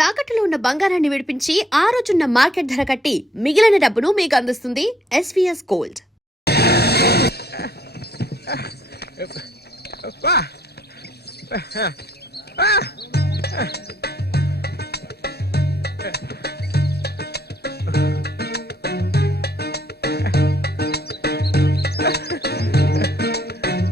తాకట్టులో ఉన్న బంగారాన్ని విడిపించి ఆ రోజున్న మార్కెట్ ధర కట్టి మిగిలిన డబ్బును మీకు అందిస్తుంది ఎస్వీఎస్ గోల్డ్.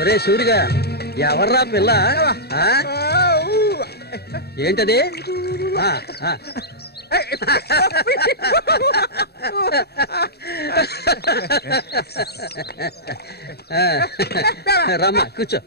ఒరే సూరిగా, ఎవర్రా పిల్ల? ఏంటది? రమ్మా, కూర్చో.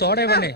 చూడవండి,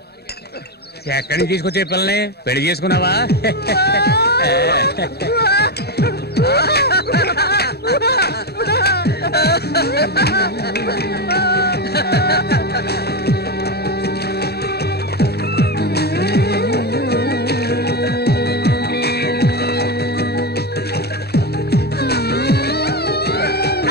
ఎక్కడి నుంచి తీసుకొచ్చే పిల్లని పెళ్లి చేసుకున్నావా?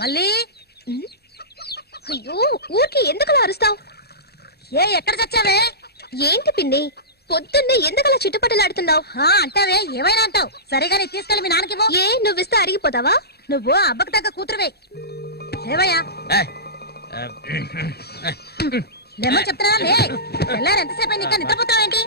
మళ్ళీ అయ్యో, ఊరికి ఎందుకలా అరుస్తావు? ఎక్కడ చచ్చావే? ఏంటి పిన్ని, పొద్దున్నే ఎందుకలా చిట్టుపట్టలాడుతున్నావు? అంటావే, ఏమైనా అంటావు. సరిగానే తీసుకెళ్ళి మీ నాన్నకివ్వు. ఏ, నువ్విస్తే అరిగిపోతావా? నువ్వు అబ్బకు తగ్గ కూతురువే. ఏవయ్యా లేమని చెప్తున్నా. ఎల్లారు ఎంతసేపు నీకు నిద్రపోతావేంటి?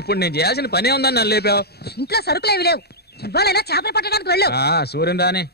ఇప్పుడు నేను చేయాల్సిన పనే ఉందని నన్ను లేపావు. ఇంట్లో సరుకులేవి లేవు. ఇవ్వాలైనా చేపలు పట్టడానికి వెళ్ళు. సూర్యుని రాని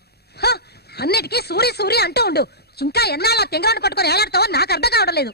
అన్నిటికీ సూరి సూరి అంటూ ఉండు. ఇంకా ఎన్నాళ్ళ తెంగరాన్ని పట్టుకొని ఏలాడతావో నాకు అర్థం కావడం లేదు.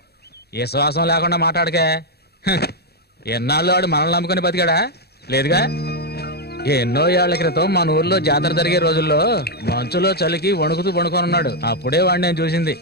ఏ శ్వాసం లేకుండా మాట్లాడకే. ఎన్నాళ్ళు వాడు మనల్ని నమ్ముకుని బతికాడా? లేదుగా. ఎన్నో ఏళ్ల క్రితం మన ఊర్లో జాతర జరిగే రోజుల్లో మంచులో చలికి వణుకుతూ పడుకొని ఉన్నాడు. అప్పుడే వాడిని నేను చూసింది.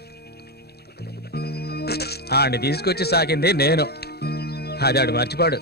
ఆడిని తీసుకొచ్చి సాకింది నేను. అది ఆడు మర్చిపోడు.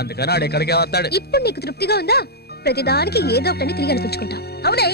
అందుకని ఆడు ఎక్కడికే వస్తాడు. ఇప్పుడు నీకు తృప్తిగా ఉందా? ప్రతిదానికి ఏదో ఒకటి తిరిగి అనిపించుకుంటా. అవునే,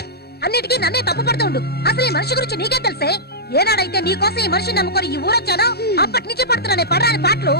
అన్నిటికీ నన్నే తప్పు పడుతూ ఉండు. అసలు ఈ మనిషి గురించి నీకే తెలిసే. ఏనాడైతే నీకోసం ఈ మనిషిని నమ్ముకొని ఈ ఊరొచ్చానో అప్పటి నుంచి పడుతున్నానే పడరాని పాటలు.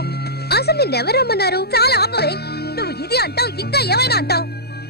అసలు నిన్నెవరు రమ్మన్నారు? చాలా ఆపవే. నువ్వు ఇది అంటావు, ఇంకా ఏమైనా అంటావు.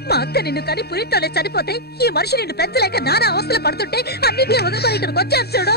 మా అక్క నిన్ను కని పురిట్లోనే చనిపోతే ఈ మనిషి నిన్ను పెంచలేక నానా అవస్థలు పడుతుంటే అన్నింటినీ వదులుకొని ఇక్కడికి వచ్చాను చూడు.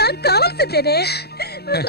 నాకు కావాల్సిందేనే.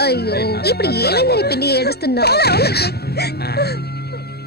అయ్యో, ఇప్పుడు ఏమైందని పిన్ని ఏడుస్తున్నావు?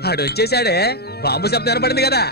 ఆడు వచ్చేసాడే. బాంబు శబ్దం వినపడింది కదా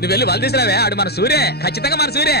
నువ్వు వెళ్ళి వాళ్ళు తీసుకురావే ఆడు మన సూర్య ఖచ్చితంగా మన సూర్య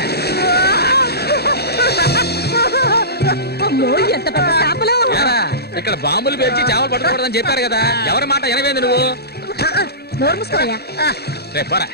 అమ్మో, ఎంత పెద్ద చేపలు! ఏరా, ఇక్కడ బాంబులు పేర్చి చేపలు పట్టుకోకూడదని చెప్పారు కదా ఎవరి మాట వినవేంది నువ్వు నోరు మూసుకోవయ్యా. రేపు పోరా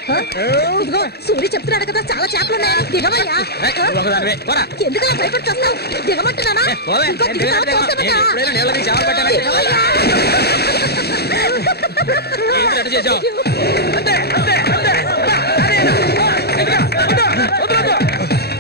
ఇదిగో సూర్య చెప్తున్నాడు కదా, చాలా చేపలు ఉన్నాయి, దిగవయ్యా. ఒకదానివే పోరా ఎందుకు భయపడుతున్నావు? దిగమంటున్నానా? పోవే ఇంకో నేను దిగుతావా? దిగను. నేను ఎప్పుడైనా నీళ్ళకి చేపలు పట్టానా దిగవయ్యా. ఏంటి అటు చేసావు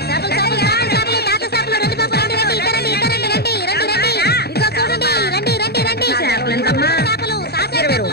చేపలు చాలయ్యా, చేపలు, తాత చేపలు, రండి బాబు, రండి, రండి, ఇక రండి, ఇక రండి, రండి, రండి, రండి. ఇదిగో చూడండి, రండి, రండి, రండి. చేపలు, తాత చేపలు,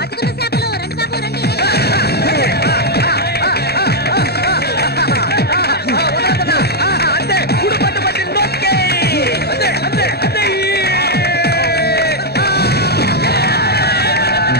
బతుకున్న చేపలు, రండి బాబు, రండి, రండి.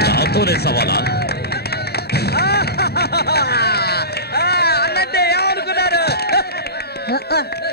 నాతోనే సవాలా అన్నట్టే ఏమనుకున్నారు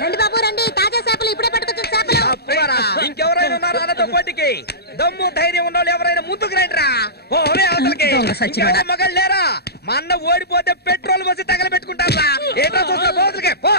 రండి బాబు, రండి, తాజా చేపలు, ఇప్పుడే పట్టుకొచ్చిన చేపలు. ఇంకెవరైనా ఉన్నారా అన్నతో పోటీకి దమ్ము ధైర్యం ఉన్న వాళ్ళు ఎవరైనా ముందుకు రండిరా ఓరే అవతలకి ఇంకెవరైనా మగాళ్ళు లేరా మా అన్న ఓడిపోతే పెట్రోల్ పోసి తగల పెట్టుకుంటారా ఏటో చూస్తా పోతులకే పో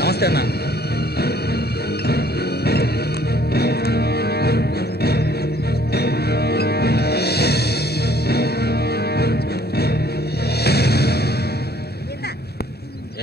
నమస్తే అన్న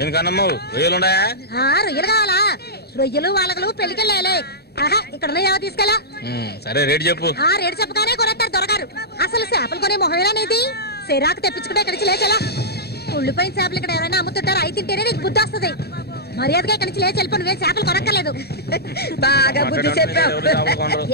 ఏం కన్నమ్మావు రొయ్యలున్నాయా రొయ్యలు కావాలా? రొయ్యలు వాళ్ళగలు పెళ్లికెళ్ళాలి. ఆహా, ఇక్కడ ఏవో తీసుకెళ్ళా. సరే రేటు చెప్పు రేటు చెప్పగానే కొనేస్తారు దొరగారు. అసలు చేపలు కొనే మొహమేనేది? సిరాకు తెప్పించుకుంటే ఇక్కడి నుంచి లేచేలా. ఉళ్ళిపోయిన చేపలు ఇక్కడ ఎవరైనా అమ్ముతుంటారు, అయి తింటేనే నీకు బుద్ధి వస్తుంది. మర్యాదగా ఇక్కడి నుంచి లేచి వెళ్ళిపోయి నువ్వేం చేపలు కొనక్కర్లేదు. బాగా బుద్ధి చెప్పావు.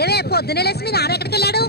ఏమే పొద్దునే లేచి మీ నాన్న ఎక్కడికి వెళ్ళాడు?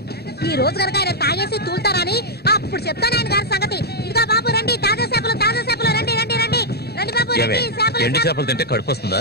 ఈ రోజు కనుక ఆయన తాగేసి తూలుతారని అప్పుడు చెప్తాను ఆయన గారి సంగతి. ఇదిగా బాబు రండి, తాజా చేపలు, తాజా చేపలు, రండి, రండి, రండి, రండి బాబు, రండి. ఎండు చేపలు తింటే కడుపు వస్తుందా?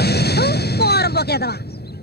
పోరం పోకేదవా.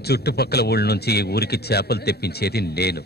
చుట్టుపక్కల ఊళ్ళ నుంచి ఈ ఊరికి చేపలు తెప్పించేది నేను.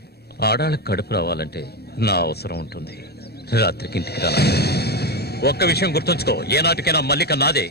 ఆడాళ్ళకి కడుపు రావాలంటే నా అవసరం ఉంటుంది. రాత్రికి ఇంటికి రా. ఒక్క విషయం గుర్తుంచుకో, ఏనాటికైనా మల్లిక నాదే.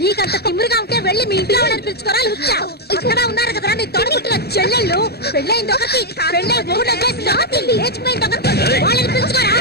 నీకంత తిమ్మిరిగా ఉంటే వెళ్ళి మీ ఇంట్లో వాళ్ళని పిలుచుకోరా. లుచ్చా అక్కడ ఉన్నారు కదా నీ తోడుపుట్టిన చెల్లెళ్ళు. పెళ్ళైంది ఒకటి, పెళ్ళై మూడు జాతి లేచిపోయింది ఒకటి. వాళ్ళని పిలుచుకోరా.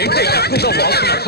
ఏంటి ఎక్కువగా వాగుతున్నావు?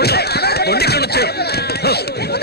కొండి ఇక్కడ నుంచి.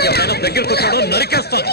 ఎవరైనా దగ్గరకు వచ్చాడో నరికేస్తాను.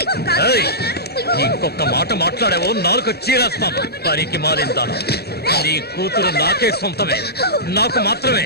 ఏయ్, ఇంకొక మాట మాట్లాడావో నాలుగు చీరేస్తాను. పనికి మారింతాను. నీ కూతురు నాకే సొంతమే, నాకు మాత్రమే.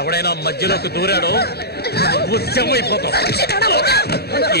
ఎవడైనా మధ్యలోకి దూరాడో ఉద్యమైపోతావు.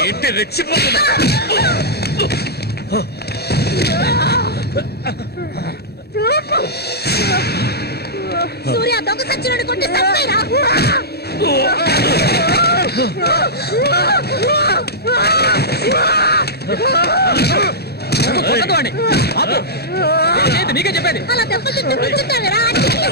ఏంటి రెచ్చిపోతున్నా? సూర్య దొంగ సచ్చినోడి కొట్టి చంపేరా. నీకే చెప్పేది అలా దెబ్బలు తింటూ కూర్చుంటావేరా.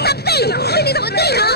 చంపేయి. నీకు వద్దేరా.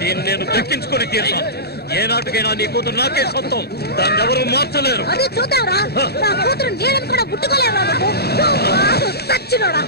దీన్ని నేను దక్కించుకొని తీరుతాను. ఏనాటికైనా నీ కూతురు నాకే సొంతం. దాన్ని ఎవరు మార్చలేరు. అదే చూద్దాంరా. నా కూతురు నీళ్ళని కూడా ముట్టుకోలేవా నువ్వు? సచ్చినోడా.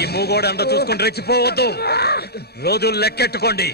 ఈ మూగోడు అంట చూసుకుని రెచ్చిపోవద్దు. రోజులు లెక్కెట్టుకోండి.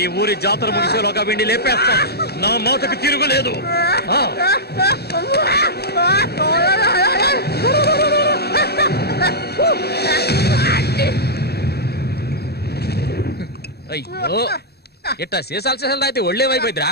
ఈ ఊరి జాతర ముగిసేలోగా వెండి లేపేస్తాను. నా మాటకు తిరుగులేదు. అయ్యో ఇట్టా సీసాలు సీసాలు అయితే ఒళ్ళేమైపోయిద్దిరా.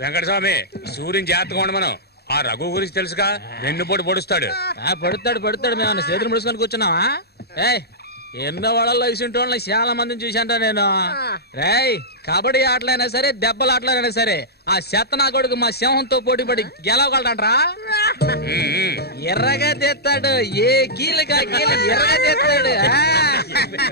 వెంకటస్వామి సూర్యుని జాగ్రత్తగా ఉండమను. ఆ రఘు గురించి తెలుసుగా, వెన్నుపోటు పొడుస్తాడు. పడుతాడు మేము చేతులు ముడుచుకొని కూర్చున్నావా? ఏయ్ ఎన్నో వాళ్ళల్లో ఇసుంటోళ్ళని చాలా మందిని చూశాంటా నేను. రేయ్ కబడ్డీ ఆటలైనా సరే దెబ్బల ఆటలైనా సరే ఆ చెత్తనా కొడుకు మా సింహంతో పోటీపడి గెలవగలడంట్రా. ఎర్రగా తెస్తాడు, ఏ కీలుగా కీలు ఎర్రగా తెస్తాడు.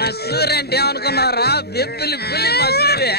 మా సూర్య అంటే ఏమనుకున్నారా? వెప్పులి పులి మా సూర్య.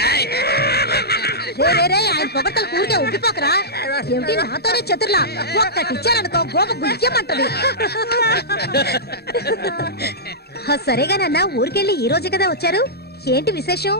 ఆయన పొగట్టలు కూడితే ఉబ్బిపోకరా. ఏమిటి నాతోనే చతుర్లా ఒక్కటి ఇచ్చారనుకో గోప గుయ్యమంటది. సరేగానన్నా ఊరికెళ్ళి ఈ రోజు కదా వచ్చారు, ఏంటి విశేషం?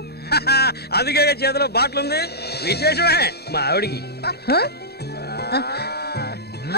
అదిగే చేతిలో బాటిల్ ఉంది, విశేషమే మా ఆవిడికి.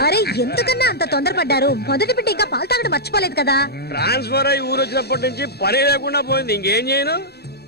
అరే ఎందుకన్నా అంత తొందరపడ్డారు? మొదటి బిడ్డ ఇంకా పాలు తాగడం మర్చిపోలేదు కదా. ట్రాన్స్ఫర్ అయ్యి ఊరు వచ్చినప్పటి నుంచి పని లేకుండా పోయింది. ఇంకేం చేయను,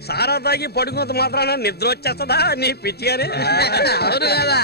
సారా తాగి పడుకున్నంత మాత్రాన నిద్ర వచ్చేస్తుందా నీ పిచ్చిగానే? అవును కదా.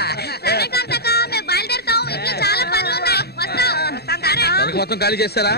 మొత్తం ఖాళీ చేస్తారా?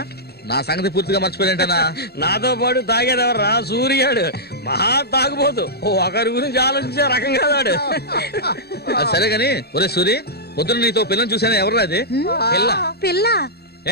నా సంగతి పూర్తిగా మర్చిపోయింటనా? నాతో పాటు తాగేదెవర్రా? సూర్యాడు మహా తాగుపోతు, ఒకరి గురించి ఆలోచించే రకం కాదాడు. అది సరే గాని, ఒరే సూరి, పొద్దున్న నీతో పిల్లని చూసాను, ఎవరు అది? పిల్ల పిల్ల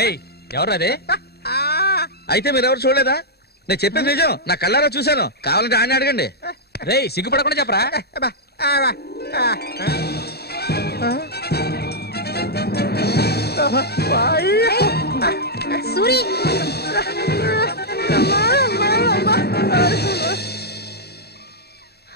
ఏయ్, ఎవరు అది? అయితే మీరెవరు చూడలేదా? నేను చెప్పేది నిజం, నా కళ్ళారా చూశాను. కావాలంటే ఆయన అడగండి. రేయ్, సిగ్గుపడకుండా చెప్పరా? సూరి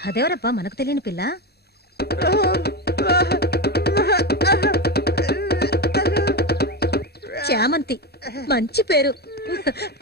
అదేవరబ్బా మనకు తెలియని పిల్ల? చామంతి, మంచి పేరు.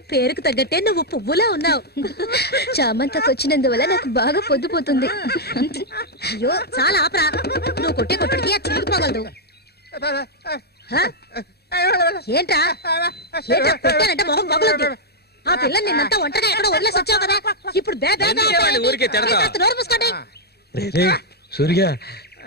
పేరుకు తగ్గట్టే నువ్వు పువ్వులా ఉన్నావు. చామంతకు వచ్చినందువల్ల నాకు బాగా పొద్దుపోతుంది. అయ్యో చాలా ఆపరా, నువ్వు కొట్టే కొట్టడికి అది చిరిగిపోగలదు. ఏంటా ఏంటా కొట్టానంటే మొహం మొగలద్దు. ఆ పిల్లని నిన్నంతా ఒంటరిగా ఎక్కడో వదిలేసి వచ్చావు కదా, ఇప్పుడు ఊరికే తిడతావా? నోరు మూసుకోండి. సూర్య,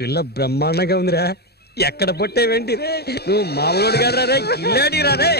పిల్ల బ్రహ్మాండంగా ఉందిరా. ఎక్కడ పొట్టేవేంటి రే? నువ్వు మామూలు కాదురా రే, గిల్లాడి రా రే.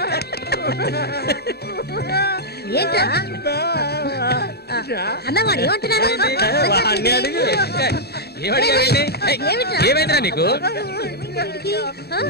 ఏంట్రా అన్నవాడు ఏమంటున్నాడు? వాడిని అడుగు. ఏమైందిరా నీకు?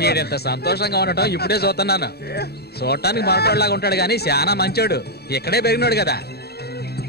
నేనెంత సంతోషంగా ఉండటం ఇప్పుడే చూస్తున్నాను. చూడటానికి మనటోళ్ళలాగా ఉంటాడు గాని చాలా మంచోడు. ఇక్కడే పెరిగినాడు కదా.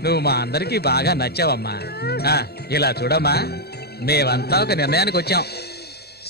నువ్వు మా అందరికి బాగా నచ్చావమ్మా. ఇలా చూడమ్మా, మేమంతా ఒక నిర్ణయానికి వచ్చాం.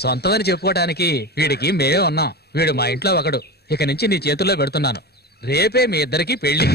సొంతమని చెప్పుకోవటానికి వీడికి మేమే ఉన్నాం. వీడు మా ఇంట్లో ఒకడు. ఇక నుంచి నీ చేతుల్లో పెడుతున్నాను. రేపే మీ ఇద్దరికి పెళ్లి.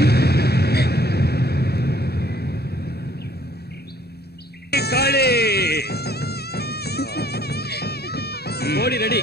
కోడి రెడీ,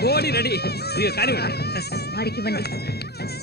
కోడి రెడీ. వాడికి ఇవ్వండి.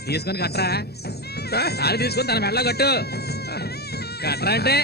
తీసుకొని కట్టరా. తాళి తీసుకొని తన మెడలో కట్టు. కట్టరా అంటే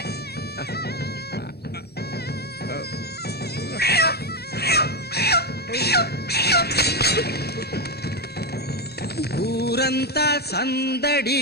ఊరంతా సందడి,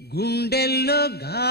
గుండెల్లో